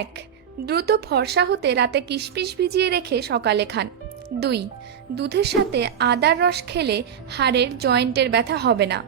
এক, দ্রুত ফর্সা হতে রাতে কিশমিশ ভিজিয়ে রেখে সকালে খান। 2, দুধের সাথে আদার রস খেলে হাড়ের জয়েন্টের ব্যথা হবে না।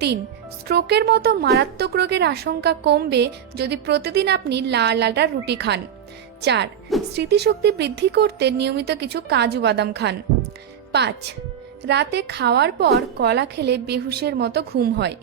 3, স্ট্রোকের মতো মারাত্মক রোগের আশঙ্কা কমবে যদি প্রতিদিন আপনি লাল আটার রুটি খান। 4, স্মৃতিশক্তি বৃদ্ধি করতে নিয়মিত কিছু কাজু বাদাম খান। 5, রাতে খাওয়ার পর কলা খেলে বেহুশের মতো ঘুম হয়।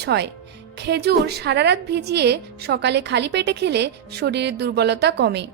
6, খেজুর সারা রাত ভিজিয়ে সকালে খালি পেটে খেলে শরীরের দুর্বলতা কমে।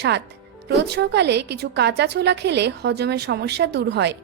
7, রোজ সকালে কিছু কাঁচা ছোলা খেলে হজমের সমস্যা দূর হয়।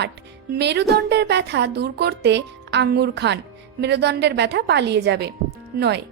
8, মেরুদণ্ডের ব্যথা দূর করতে আঙ্গুর খান, মেরুদণ্ডের ব্যথা পালিয়ে যাবে। 9,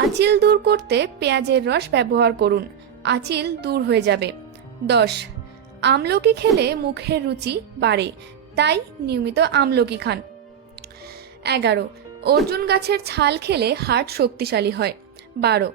আঁচিল দূর করতে পেঁয়াজের রস ব্যবহার করুন, আঁচিল দূর হয়ে যাবে। 10, আমলকি খেলে মুখের রুচি বাড়ে, তাই নিয়মিত আমলকি খান। 11, অর্জুন গাছের ছাল খেলে হার্ট শক্তিশালী হয়। 12,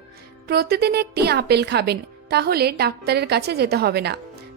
প্রতিদিন একটি আপেল খাবেন, তাহলে ডাক্তারের কাছে যেতে হবে না।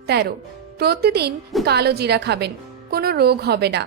13, প্রতিদিন কালো জিরা খাবেন, কোনো রোগ হবে না।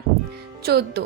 14,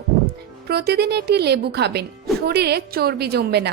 প্রতিদিন একটি লেবু খাবেন, শরীরে চর্বি জমবে না।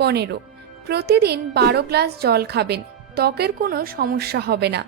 15, প্রতিদিন 12 গ্লাস জল খাবেন, ত্বকের কোনো সমস্যা হবে না।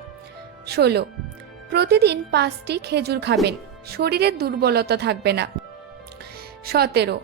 16, প্রতিদিন 5টি খেজুর খাবেন, শরীরে দুর্বলতা থাকবে না। 17,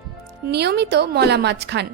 নিয়মিত মলা মাছ খান,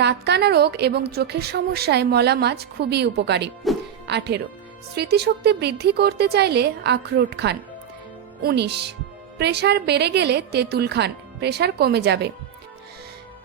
রাতকানা রোগ এবং চোখের সমস্যায় মলা মাছ খুবই উপকারী। 18, স্মৃতিশক্তি বৃদ্ধি করতে চাইলে আখরোট খান। 19, প্রেশার বেড়ে গেলে তেঁতুল খান, প্রেশার কমে যাবে।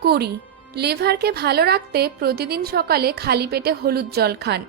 20, লিভারকে ভালো রাখতে প্রতিদিন সকালে খালি পেটে হলুদ জল খান।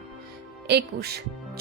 21,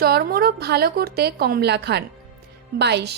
চর্মরোগ ভালো করতে কমলা খান। 22,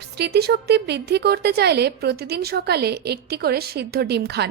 স্মৃতিশক্তি বৃদ্ধি করতে চাইলে প্রতিদিন সকালে একটি করে সিদ্ধ ডিম খান,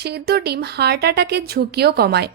সিদ্ধ ডিম হার্ট অ্যাটাকের ঝুঁকিও কমায়।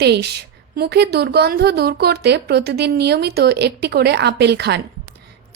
23, মুখে দুর্গন্ধ দূর করতে প্রতিদিন নিয়মিত একটি করে আপেল খান।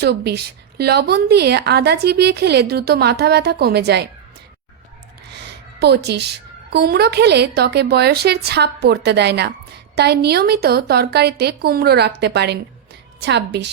24, লবণ দিয়ে আদা চিবিয়ে খেলে দ্রুত মাথা ব্যথা কমে যায়। 25, কুমড়ো খেলে ত্বকে বয়সের ছাপ পড়তে দেয় না, তাই নিয়মিত তরকারিতে কুমড়ো রাখতে পারেন। 26,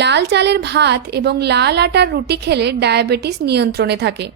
লাল চালের ভাত এবং লাল আটার রুটি খেলে ডায়াবেটিস নিয়ন্ত্রণে থাকে।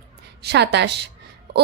27,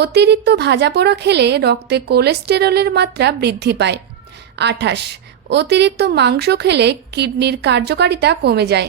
অতিরিক্ত ভাজা পোড়া খেলে রক্তে কোলেস্টেরলের মাত্রা বৃদ্ধি পায়। 28, অতিরিক্ত মাংস খেলে কিডনির কার্যকারিতা কমে যায়।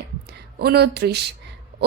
29,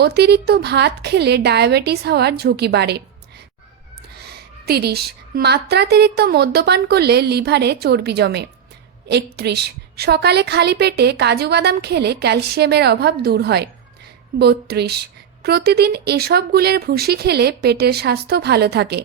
অতিরিক্ত ভাত খেলে ডায়াবেটিস হওয়ার ঝুঁকি বাড়ে। 30, মাত্রাতিরিক্ত মদ্যপান করলে লিভারে চর্বি জমে। 31, সকালে খালি পেটে কাজু বাদাম খেলে ক্যালসিয়ামের অভাব দূর হয়। 32, প্রতিদিন এসবগুলোর ভুসি খেলে পেটের স্বাস্থ্য ভালো থাকে।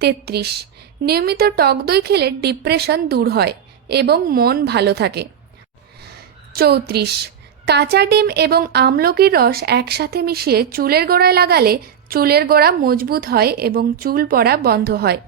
33, নিয়মিত টক দই খেলে ডিপ্রেশন দূর হয় এবং মন ভালো থাকে। 34, কাঁচা ডিম এবং আমলকির রস একসাথে মিশিয়ে চুলের গোড়ায় লাগালে চুলের গোড়া মজবুত হয় এবং চুল পড়া বন্ধ হয়।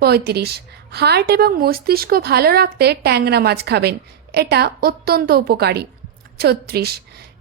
35, হার্ট এবং মস্তিষ্ক ভালো রাখতে ট্যাংরা মাছ খাবেন, এটা অত্যন্ত উপকারী। 36,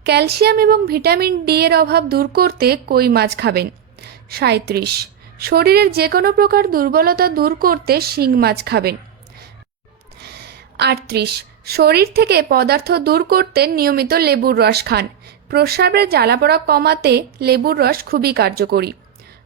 ক্যালসিয়াম এবং ভিটামিন ডি এর অভাব দূর করতে কই মাছ খাবেন। 37, শরীরের যে কোনো প্রকার দুর্বলতা দূর করতে শিং মাছ খাবেন। 38, শরীর থেকে পদার্থ দূর করতে নিয়মিত লেবুর রস খান, প্রস্রাবের জ্বালাপোড়া কমাতে লেবুর রস খুবই কার্যকরী।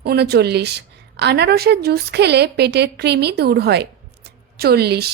39, আনারসের জুস খেলে পেটের কৃমি দূর হয়। 40,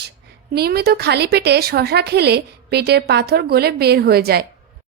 নিয়মিত খালি পেটে শশা খেলে পেটের পাথর গলে বের হয়ে যায়।